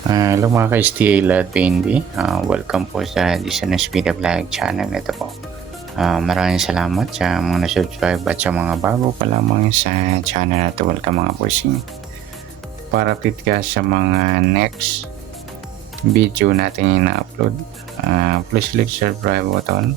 Hello mga ka-STA at PNB. Welcome po sa Dishonest Media Vlog channel. Ito po. Maraming salamat sa mga na-subscribe at sa mga bago pa lamang sa channel na ito. Welcome mga bossing. Para update ka sa mga next video natin ina-upload, please click subscribe button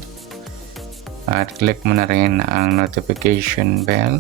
at click mo na rin ang notification bell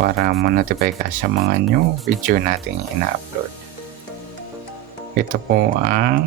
para ma-notify ka sa mga new video natin ina-upload. Ito po ang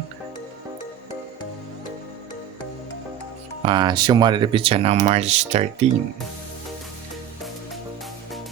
sumalapit siya ng March 13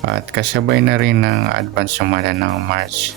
at kasabay na rin ng advance sumala ng March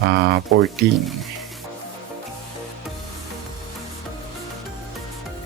14.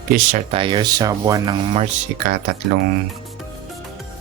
Start tayo sa buwan ng March, ika-3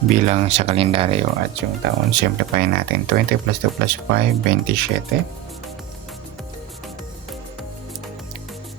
bilang sa kalendaryo at yung taon. Simplify natin. 20 plus 2 plus 5, 27.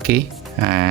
Okay,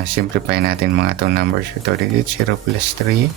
simplify natin mga 2 numbers. Ito digits, 0 plus 3,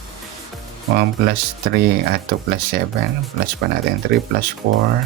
1 plus 3 at 2 plus 7, plus pa natin 3 plus 4,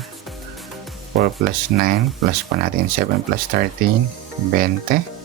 4 plus 9, plus pa natin 7 plus 13, 20.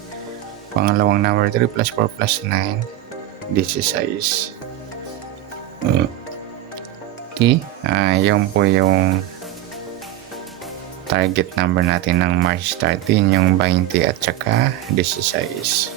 Pangalawang number, 3 plus 4 plus 9, 16. Okay, yun po yung target number natin ng March 13, yung 20 at saka 16.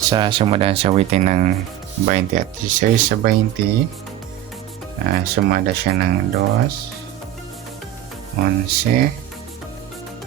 Sa sumadan sa witin ng 20 at 16 sa 20, sumada siya ng 2, 11,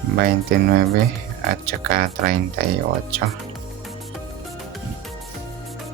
29 at saka 38.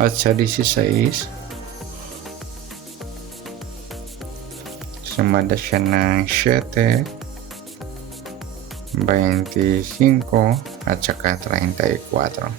At sa 16, sumada siya ng 7, 25 at saka 34.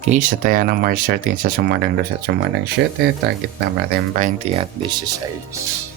Okay, sa taya ng March 13 sa sumadang 2 at sumadang 7, target number natin 20 at 16.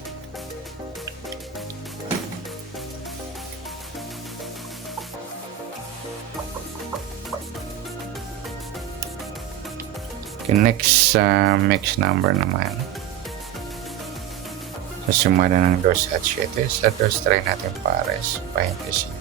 Okay, next mix number naman. Sa sumada ng 2 at 7, sa 2 try natin pares, 25.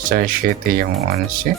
Sa 7 yung 11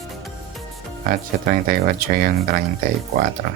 at sa 38 yung 34.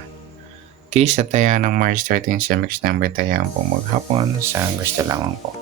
Okay, sa taya ng March 13 sa mix number tayaan po maghapon sa gusto lamang po.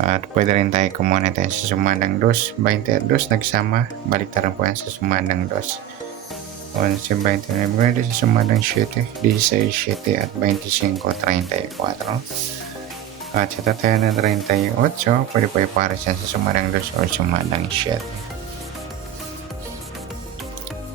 At pwede rin tayo kumuha natin sa sumadang 2, 20 at 2 nagsama, baliktaran po yan sa sumadang 2. 11, 29, pwede sa sumadang 7, 16, 7 at 25, 34. At sa tataya ng 38, pwede po ipares yan sa sumadang 2 o sumadang 7.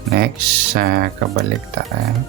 Next, sa kabaliktaran,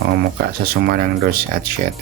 o mukha sa sumadang 2 at 7.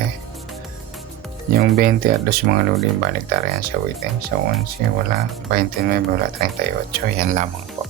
Yung 20 at 2 mga luli, baliktaran yan sa witin. Sa 11, wala. 29, wala. 38, yan lamang po.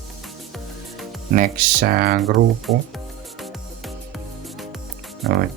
Next sa grupo,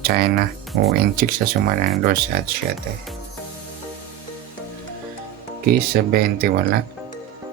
China o Inchik sa sumadang 2 at 7. Okay, sa 20 wala,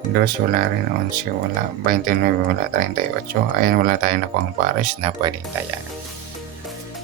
2 wala rin, 11 wala, 29 wala, 38. Ayan, wala tayo na pang pares na pwedeng tayan.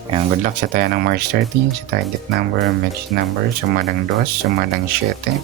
Ayan, good luck sa taya ng March 13. Sa target number, mix number, sumadang 2, sumadang 7.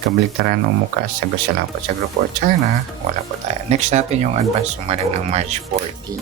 Kabaliktaran o mukha sa gusto lang po sa grupo China, wala po tayo. Next natin yung advance sumadang ng March 14.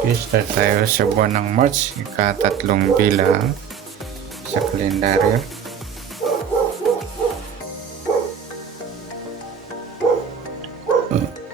Okay, start tayo sa buwan ng March, ika-3 bilang sa kalendaryo.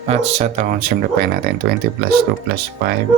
At sa taon, simplify natin 20 plus 2 plus 5,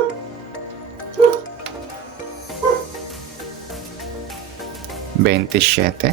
27.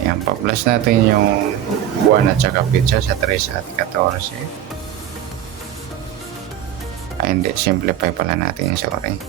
Ayan, pa-plus natin yung buwan at saka pizza sa 3 at 14. Hindi, simplify pala natin, sorry.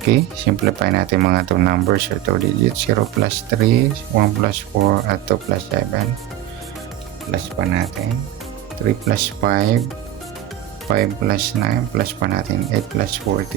Okay, simplify natin mga 2 numbers or 2 digits. 0 plus 3, 1 plus 4 at 2 plus 7. Plus pa natin 3 plus 5, 5 plus 9 plus pa natin 8 plus 14,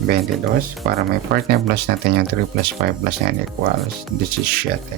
22. Para may partner plus natin yung 3 plus 5 plus 9 equals 17.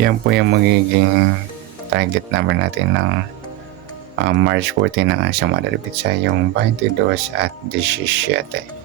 Yan po yung magiging target number natin ng March 14 ng sumada de pizza, yung 22 at 17.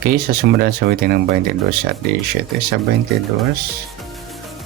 Okay, sa sumada sa witin ng 22 at 17. Sa 22,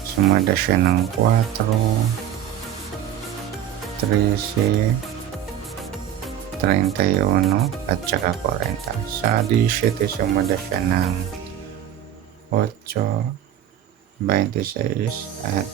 sumada siya ng 4, 13, 31 at saka 40. Sa 17, sumada siya ng 8, 26 at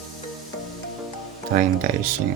35.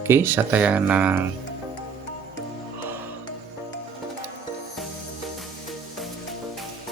Okay, sa taya ng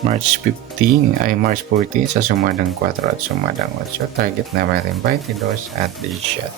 March 15 ay March 14 sa sumadang 4 at sumadang 8. Target na natin 22 at 17.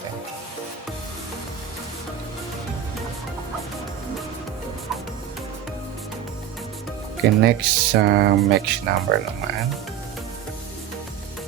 Okay, next sa max number naman.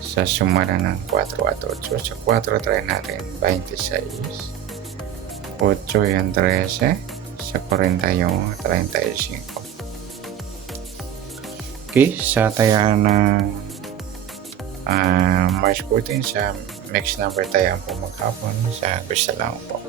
Sa sumada ng 4 at 8. Sa 4 try natin 26. 8 yung 13. Sa 40 yung 35. Okay, sa tayaan ng March 14 sa max number tayo po maghapon sa gusto lang po.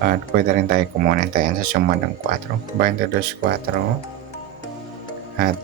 At pwede rin tayo kumuha ng tayan sa sumadang 4, 22, 4 at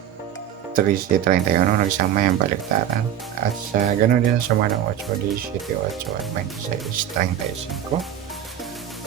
31, nagsama yung baliktaran. At sa ganun din sa sumadang 8, 17, 8 at 26, 35.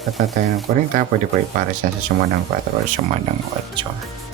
At tayo ng 40, pwede po ipares sa sumadang 4 o sumadang 8.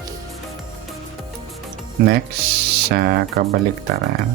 Next, sa kabaliktaran,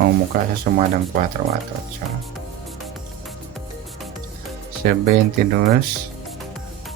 ang mukha sa sumadang 4 at 8. Sa 22,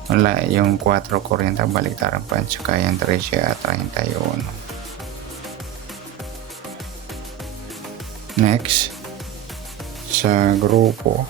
wala yung 4.40, baliktaran pa at saka yung 13 at 31. Next, sa grupo,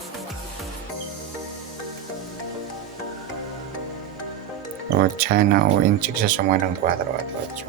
o China o Inchik sa sumadang 4 at 8.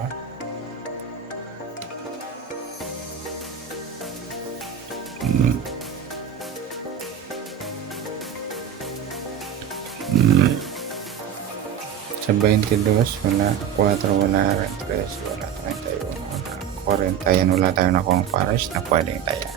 Sa 22, wala 4, wala 13, wala 31, wala 40. Yan, wala tayo na kung pares na pwedeng taya.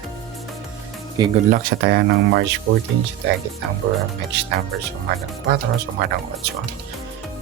Okay, good luck sa taya ng March 14 sa target number, max number, sumadang 4, sumadang 8.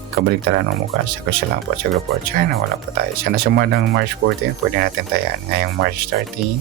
Kabaliktaran ng mukha sa gusto lang po sa grupo China, wala pa tayo. Sana sumadang March 14, pwede natin tayaan ngayong March 13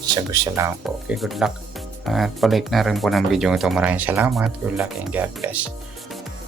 sa gusto lang po. Okay, good luck. At palike na rin po ng video ito. Maraming salamat. Good luck and God bless.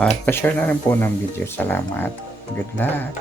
At pa-share na rin po ng video. Salamat. Good luck.